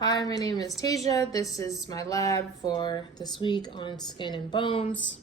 Hi, my name is Tasia. This is my lab for this week on skin and bones.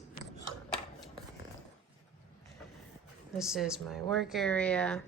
This is my work area.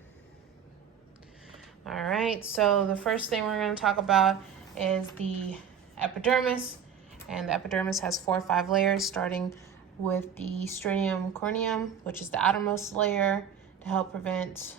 All right, so the first thing we're going to talk about is the epidermis. And the epidermis has 4 or 5 layers, starting with the stratum corneum, which is the outermost layer to help prevent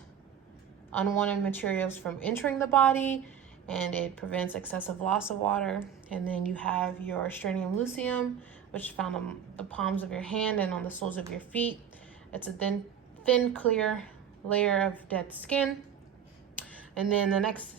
unwanted materials from entering the body, and it prevents excessive loss of water. And then you have your stratum luteum, which is found on the palms of your hand and on the soles of your feet. It's a thin, clear layer of dead skin. And then the next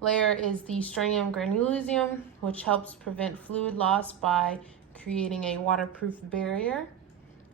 layer is the stratum granulosum, which helps prevent fluid loss by creating a waterproof barrier.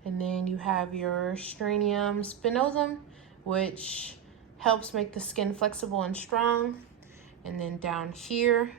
And then you have your stratum spinosum, which helps make the skin flexible and strong. And then down here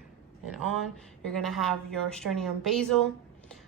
and on, you're gonna have your stratum basal,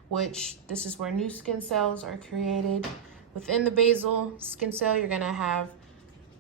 which this is where new skin cells are created. Within the basal skin cell, you're gonna have,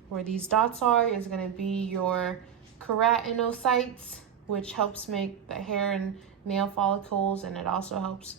where these dots are, is gonna be your keratinocytes, which helps make the hair and nail follicles, and it also helps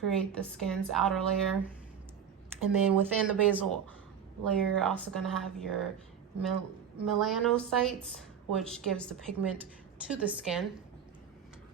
create the skin's outer layer. And then within the basal layer, you're also gonna have your melanocytes, which gives the pigment to the skin.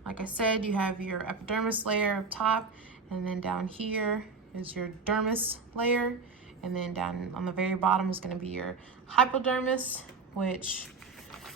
Like I said, you have your epidermis layer up top, and then down here is your dermis layer, and then down on the very bottom is going to be your hypodermis, which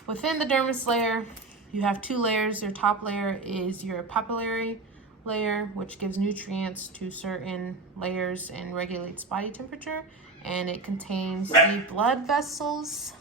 within the dermis layer you have 2 layers. Your top layer is your papillary layer, which gives nutrients to certain layers and regulates body temperature, and it contains the blood vessels.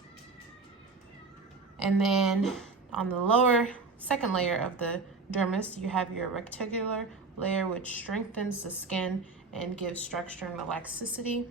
And then on the lower second layer of the dermis, you have your reticular layer, which strengthens the skin and gives structure and elasticity.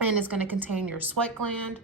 And it's going to contain your sweat gland.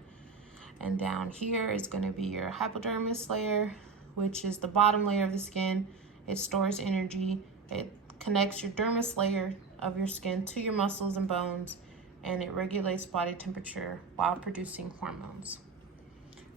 And down here is going to be your hypodermis layer, which is the bottom layer of the skin. It stores energy. It connects your dermis layer of your skin to your muscles and bones, and it regulates body temperature while producing hormones.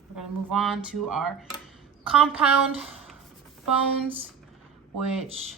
We're going to move on to our compound bones, which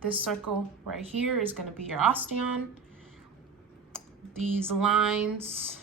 this circle right here is going to be your osteon. These lines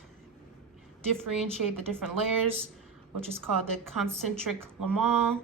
differentiate the different layers, which is called the concentric lamella.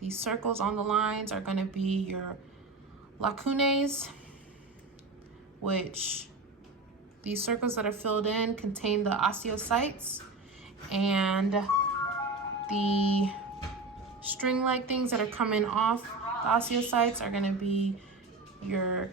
These circles on the lines are going to be your lacunae, which these circles that are filled in contain the osteocytes, and the string-like things that are coming off the osteocytes are going to be your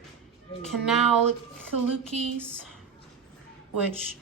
canaliculi, which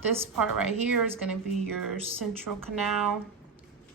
this part right here is going to be your central canal,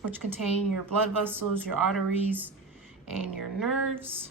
which contain your blood vessels, your arteries, and your nerves.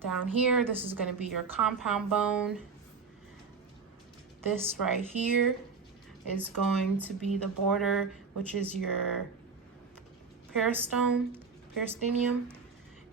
Down here, this is going to be your compound bone. This right here is going to be the border, which is your peristenium,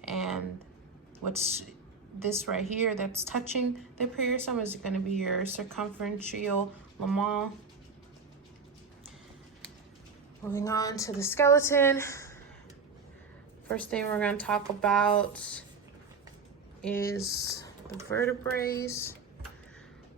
and what's this right here that's touching the peristome is going to be your circumferential lamella. Moving on to the skeleton. First thing we're going to talk about is the vertebrae.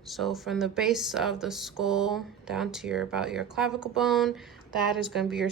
So from the base of the skull down to about your clavicle bone, that is going to be your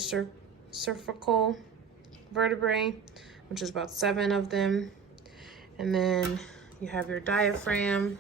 cervical vertebrae, which is about 7 of them. And then you have your diaphragm,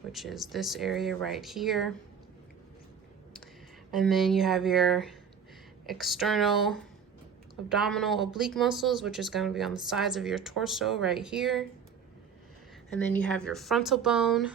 which is this area right here. And then you have your external abdominal oblique muscles, which is going to be on the sides of your torso right here. And then you have your frontal bone,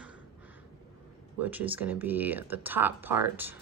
which is going to be at the top part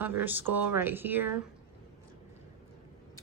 of your skull right here.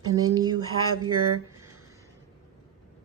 And then you have your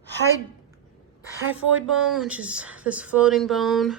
hyphoid bone, which is this floating bone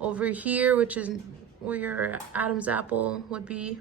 over here, which is where your Adam's apple would be.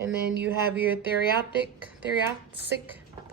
And then you have your thoracic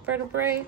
vertebrae,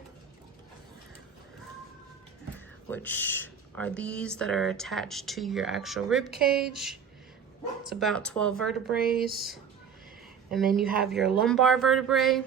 which are these that are attached to your actual rib cage. It's about 12 vertebrae. And then you have your lumbar vertebrae,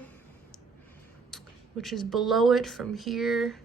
which is below it from here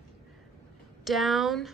down.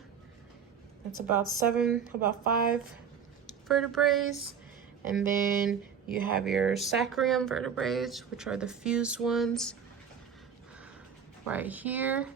That's about 5 vertebrae. And then you have your sacrum vertebrae, which are the fused ones right here.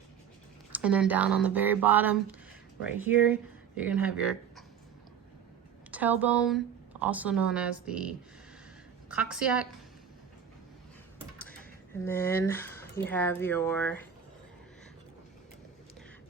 And then down on the very bottom right here, you're gonna have your tailbone, also known as the coccyx. And then you have your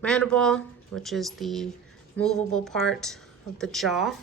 mandible, which is the movable part of the jaw.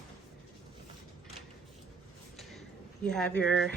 You have your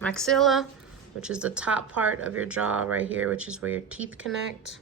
maxilla, which is the top part of your jaw right here, which is where your teeth connect.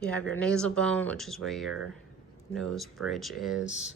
You have your nasal bone, which is where your nose bridge is.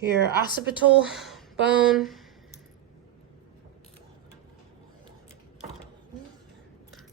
Your occipital bone.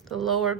The lower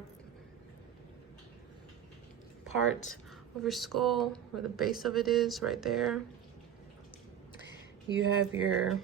part of your skull, where the base of it is, right there. You have your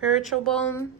parietal bone,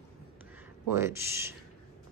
which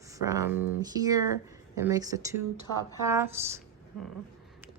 from here, it makes the two top halves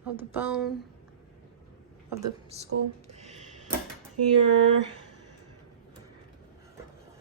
of the bone of the skull. Your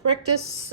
rectus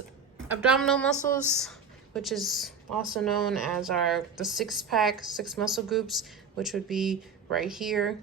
abdominal muscles, which is also known as the six muscle groups, which would be right here.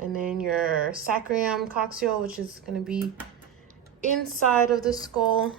And then your sacrum coccyx, which is going to be inside of the skull,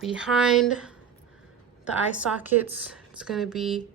behind the eye sockets. It's going to be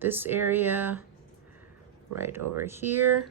this area right over here.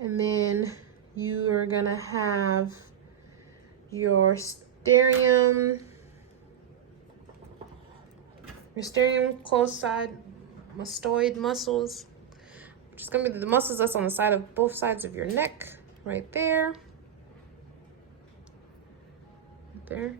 And then you are going to have your sternum close side mastoid muscles, which is going to be the muscles that's on the side of both sides of your neck, right there. There.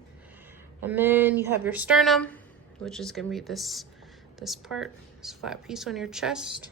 And then you have your sternum, which is going to be this part, this flat piece on your chest.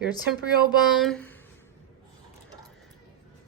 Your temporal bone,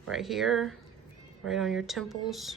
right here, right on your temples.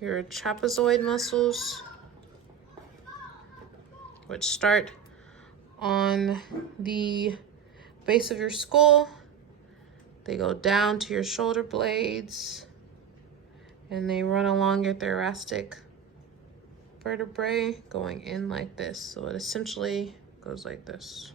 Your trapezoid muscles, which start on the base of your skull. They go down to your shoulder blades, and they run along your thoracic vertebrae, going in like this. So it essentially goes like this.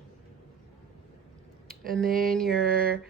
And then your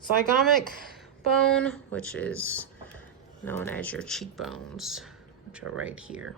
zygomatic bone, which is known as your cheekbones, which are right here.